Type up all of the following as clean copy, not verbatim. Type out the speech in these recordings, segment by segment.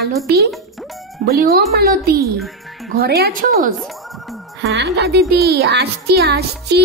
মালতী, বলি ও মালতী, ঘরে আছোস? হ্যাঁ গা দিদি, আসছি আসছি।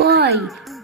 কই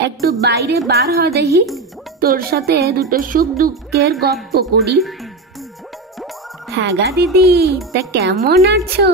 একটু বাইরে বার হ দেখি, তোর সাথে দুটো সুখ দুঃখের গপ্প করি। হ্যাঁ গা দিদি, তা কেমন আছো?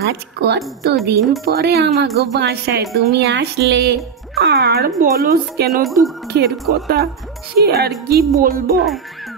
আজ কতদিন পরে আমাগো বাসায় তুমি আসলে। আর বলস কেন দুঃখের কথা, সে আর কি বলবো।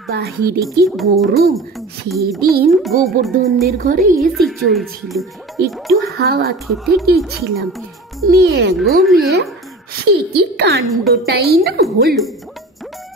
বাহিরে কি গরম, সেদিন গোবর্ধনের ঘরে এসি চলছিল, একটু হাওয়া খেতে গেছিলাম। মেয়ে গো মেয়ে, সে কি কাণ্ডটাই না হলো।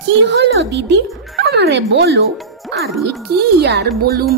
কি হলো দিদি, আমারে বলো। আরে কি আর বলুম,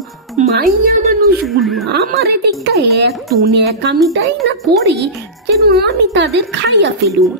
মাইয়া মানুষগুলো আমার দেখা এত ন্যাকামিটাই না করে যেন আমি তাদের খাইয়া ফেলুম।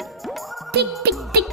ঠিক ঠিক ঠিক।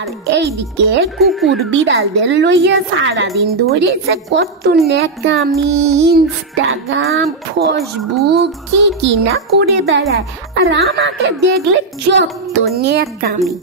আর এইদিকে কুকুর বিড়ালদের লইয়া সারাদিন ধরে সে কত ন্যাকামি, ইনস্টাগ্রাম, ফেসবুক কি কি না করে বেড়ায়, আর আমাকে দেখলে যত ন্যাকামি।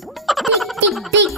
ঠিক ঠিক ঠিক।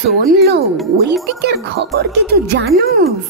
শুনলো ওই দিকের খবর কিছু জানোস?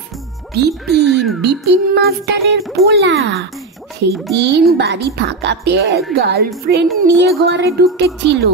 বিপিন মাস্টারের পোলা সেই দিন বাড়ি ফাঁকা পেয়ে গার্লফ্রেন্ড নিয়ে ঘরে ঢুকেছিল।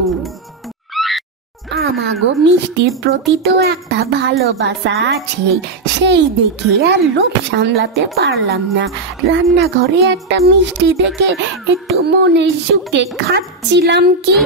আমাগো মিষ্টির প্রতি তো একটা ভালোবাসা আছে, সেই দেখে আর লোভ সামলাতে পারলাম না। রান্নাঘরে একটা মিষ্টি দেখে একটু মনের সুখে খাচ্ছিলাম কি,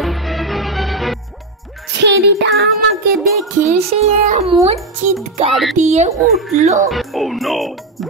ছেলেটা আমাকে দেখে সে এমন চিৎকার দিয়ে উঠলো।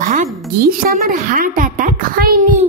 ভাগ্যিস আমার হার্ট অ্যাটাক হয়নি।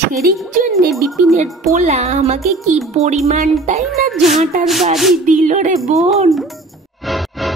ছেড়ির জন্য বিপিনের পোলা আমাকে কি পরিমাণটাই না ঝাঁটার বাড়ি দিল রে বোন।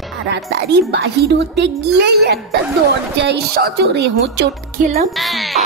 তাড়াতাড়ি বাহির হতে গিয়ে একটা দরজায় সজোরে হোঁচট খেলাম,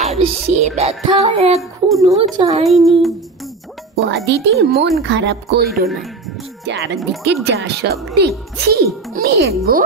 আর সে ব্যথা এখনো যায়নি। ও দিদি, মন খারাপ কইরো না, চারদিকে যা সব দেখছি। মেয়ে গো,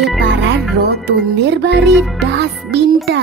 এ পাড়ার রতনদের বাড়ির ডাস্টবিনটা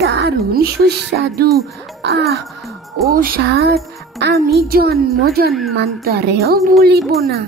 দারুণ সুস্বাদু। ও স্বাদ আমি জন্মান্তরেও ভুলিব না।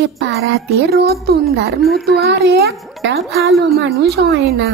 এ পাড়াতে রতনদার মতো আর একটা ভালো মানুষ হয় না।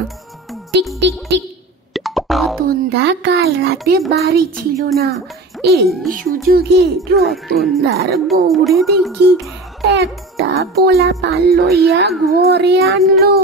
Tick tick tick. রতনদা কাল রাতে বাড়ি ছিল না, এই সুযোগে রতনদার বউরে দেখি একটা পোলাপান লইয়া ঘরে আনলো।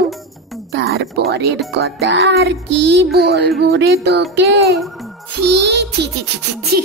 তারপরের কথা আর কি বলবো রে তোকে। ছি ছি ছি ছি ছি ছি।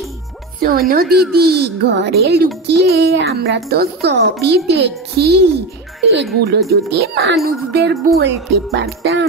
শোনো দিদি, ঘরে লুকিয়ে আমরা তো সবই দেখি। এগুলো যদি মানুষদের বলতে পারতাম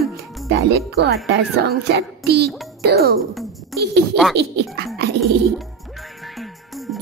তাহলে কটা সংসার টিকতো।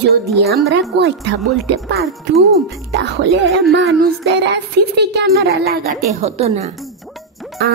যদি আমরা কথা বলতে পারতুম তাহলে মানুষদের আর সিসি ক্যামেরা লাগাতে হতো না।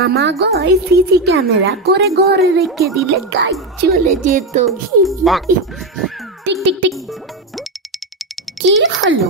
আমাগো সিসি ক্যামেরা করে ঘরে রেখে দিলে কাজ চলে যেত। Tick tick tick. কি হলো,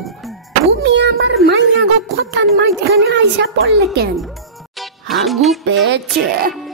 তুমি আমার মাইয়া গো কথার মাঝখানে আইসা পড়লে কেন? হাগু পেয়েছে,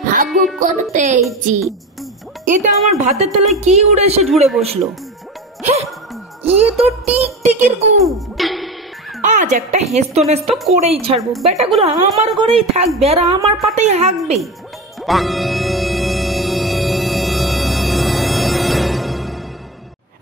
হাগু করতে এসেছি। এটা আমার ভাতের তলায় কি উড়ে এসে ঝুড়ে বসলো? ইয়ে তো টিকটিকির গু। আজ একটা হেস্ত নেস্ত করেই ছাড়বো, বেটাগুলো আমার ঘরেই থাকবে আর আমার পাতেই হাঁকবে।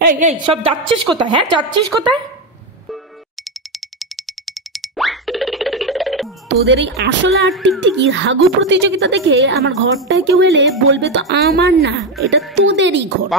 এই এই সব যাচ্ছিস কোথায়? হ্যাঁ যাচ্ছিস কোথায়? তোদের এই আসলে আর টিকটিকির হাগু প্রতিযোগিতা দেখে আমার ঘরটায় কেউ এলে বলবে তো আমার না, এটা তোদেরই ঘর।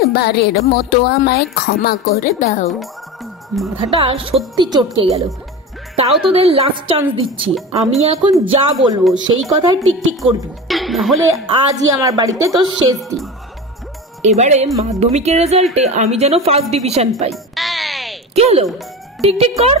এবারের মতো আমায় ক্ষমা করে দাও। মাথাটা সত্যি চটকে গেল। তাও তোদের লাস্ট চান্স দিচ্ছি, আমি এখন যা বলবো সেই কথাই টিকটিক করবি, না হলে আজই আমার বাড়িতে তোর শেষ দিন। এবারে মাধ্যমিকের রেজাল্টে আমি যেন ফার্স্ট ডিভিশন পাই। কি হলো? টিকটিক কর।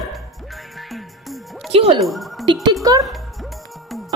কি হলো? টিকটিক কর।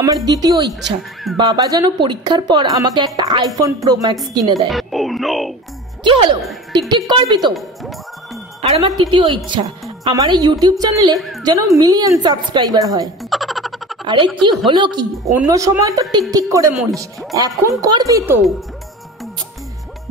আমার দ্বিতীয় ইচ্ছা, বাবা যেন পরীক্ষার পর আমাকে একটা আইফোন প্রো ম্যাক্স কিনে দেয়। কি হলো? টিকটিক করবি তো? আর আমার তৃতীয় ইচ্ছা, আমার এই ইউটিউব চ্যানেলে যেন মিলিয়ন সাবস্ক্রাইবার হয়। আরে কি হলো কি, অন্য সময় তো টিকটিক করে মরিস, এখন করবি তো?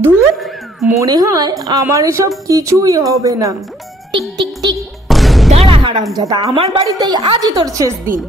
ধুর, মনে হয় আমার এসব কিছুই হবে না। Tick tick tick. দাঁড়া হারামজাদা, আমার বাড়িতেই আজই তোর শেষ দিন।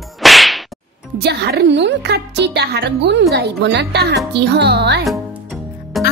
যাহার নুন খাচ্ছি তাহার গুণ গাইব না, তাহা কি হয়?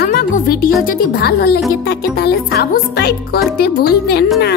আমাগো ভিডিও যদি ভালো লেগে থাকে তাহলে সাবস্ক্রাইব করতে ভুলবেন না,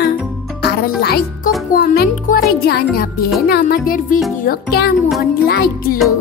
আর লাইক ও কমেন্ট করে জানাবেন আমাদের ভিডিও কেমন লাগলো।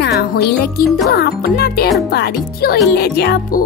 না হইলে কিন্তু আপনাদের বাড়ি চলে যাবো।